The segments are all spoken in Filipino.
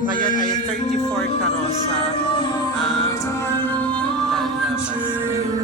Ngayon ay 34 karosa ang lalabas ngayon.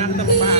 Ito pa.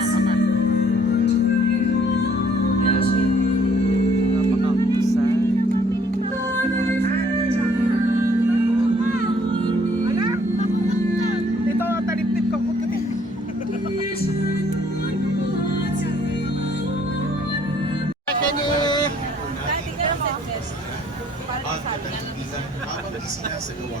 Sinasagawa.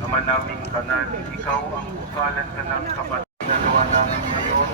Ama naming kanan, ikaw ang usalan ka ng kapatid na gawa namin ngayon,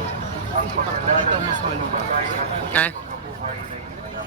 ang pagkalala ng palubagay ng pagkabuhay na ito.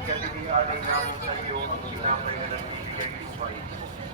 Kalilianay namin sa iyo ang tinapay na nagbibigay buhay,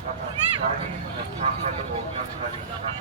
at ang kanin at nakaloob ng kaligtasan.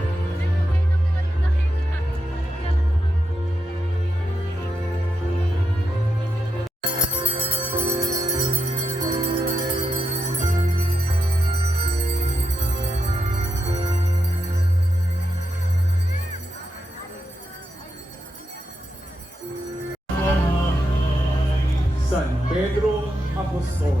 San Pedro Apostol.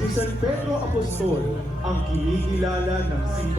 Si San Pedro Apostol ang kinikilala ng simbahan.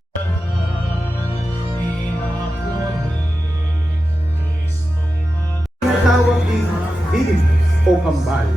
Tinatawag din Didymus o Kambal.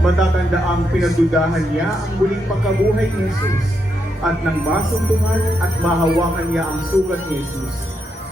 Matatanda ang pinagdudahan niya ang muling pagkabuhay ni Jesus at nang masumpungan at mahawakan niya ang sugat ni Jesus,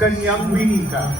kanyang winika,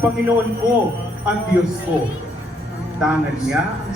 Panginoon ko at Diyos ko. Tangan niya ang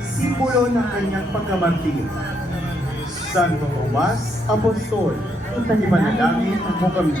simbolo ng kanyang pagkamartir. Santo Tomas Apostol, ipanalangin mo kami.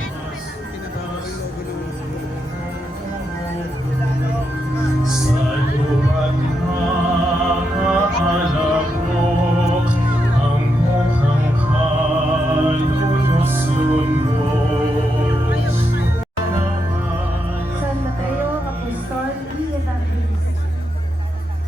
Sa luhat na alabok, ang mukhang kalulusunod. San Mateo Apostol y Evangelista.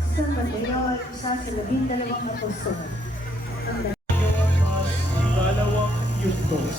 Si San Mateo ay isa sa 12 apostol. Ang Ikalawang yugtos,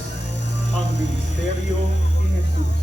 ang ministeryo ni Jesus.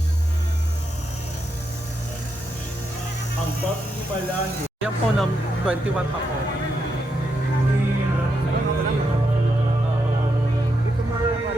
Ang pagpapala ni Yan po ng 21 pa po.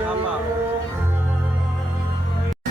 Tama.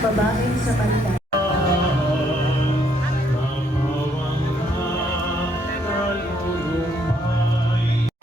babae sa kanila.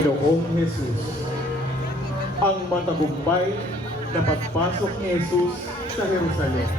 Noong Jesus, ang matagumpay na pagpasok ni Jesus sa Jerusalem.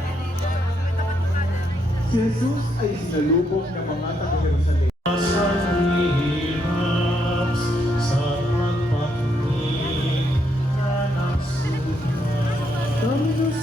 Si Jesus ay sinalubong ng mga taga-Jerusalem. Sa hirap, sa pagpapanig na nagsulat. Dominus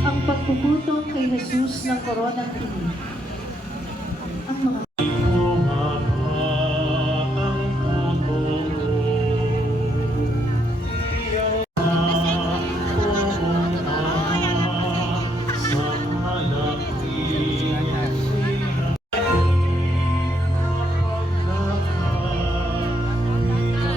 ang pagpuputol kay Jesus ng koronang ini. Ang mga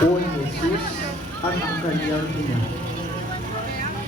tinagpo ni Jesus at ang kanyang ina.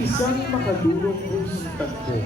Isang makadulong pusong tagpo,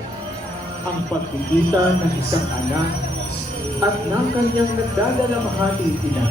ang pagkikita ng isang anak at ng kanyang nagdadalamhating ina.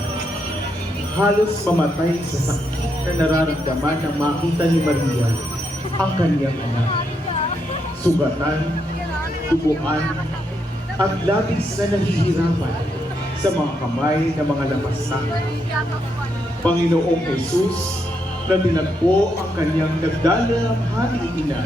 Halos mamatay sa sakit na nararamdaman nang makita ni Maria ang kanyang anak. Sugatan, duguan, at labis na nahihirapan sa mga kamay ng mga labasan. Panginoong Jesus na tinagpo ang kanyang nagdadalamhating ina.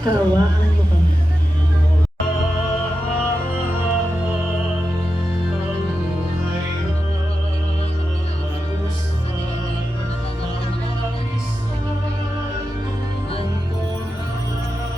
Kaawaan mo kami.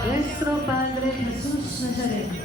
Nuestro Padre Jesus Nazareno.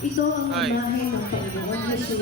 Ito ang Ay. imahe ng Panginoon Jesus.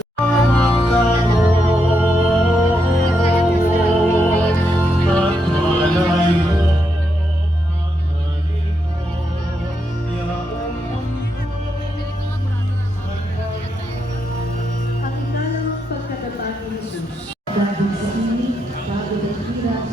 Ang ikalawang pagkataba ni Jesus. Dahil sa init, pagod at hirap,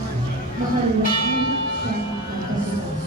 mga lalaki siyang nakasalaso.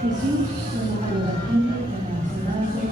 Jesus na nakalaki na nasalaso.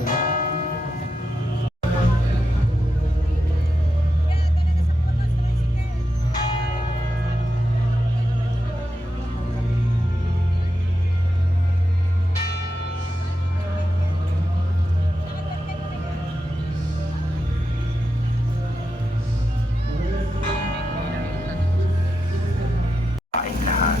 ay lahat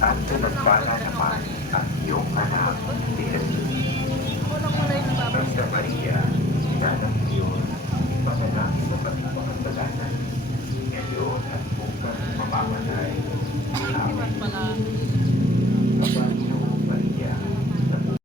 at pinagpala naman ang iyong anak si Jesus. Santa Maria, ina ng Diyos, panalangin mo kami mga kasalanan, ngayon at bukas mamamatay. Amen. Panginoong Maria,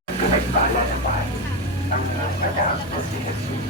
pinagpala naman ang iyong anak si Jesus.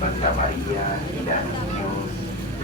Santa Maria, ina ng Diyos,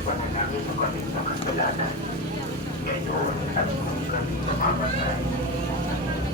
panalangin mo kami mga kasalanan, ngayon at kung kami mamamatay.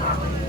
Amen.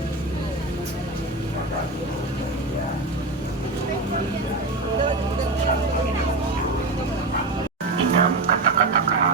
Inang katakataka,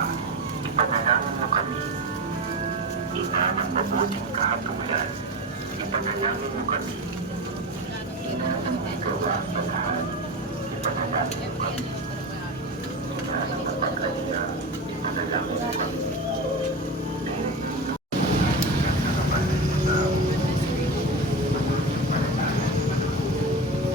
ipanalangin mo kami. Ina ng mabuting kahatulan, ipanalangin mo kami. Ina ng magawa sa lahat, ipanalangin mo kami. Ina ng mapagkaya, ipanalangin mo kami.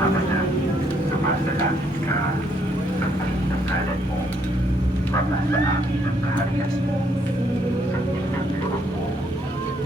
Ama namin, sumasalangit ka, sambahin ang ngalan mo, mapasa amin ang kaharian mo, sundin ang loob mo,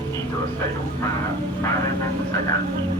dito sa lupa, para ng sa langit.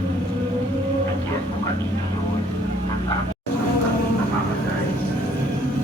Bigyan mo kami ngayon ng aming kami mamamatay.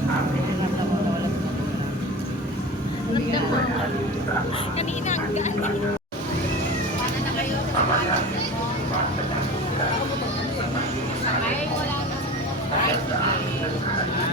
Amen. Iwanan sa Kanina, ang gaan. Ama namin, sumasalangit ka, Ay, wala na. para sa amin ang kaharian.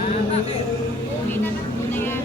Uwi na yan.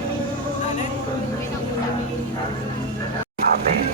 Amen.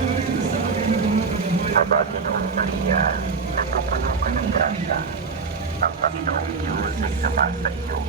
Aba, Ginoong Maria, nagpupuno ka ng grasya. Ang Panginoong Diyos ay sama sa iyo.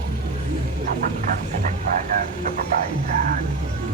Tungkol kang pinagpala sa babae lahat,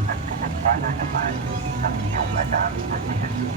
at pinagpala naman ang iyong anak na si Jesus.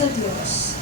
sa Diyos.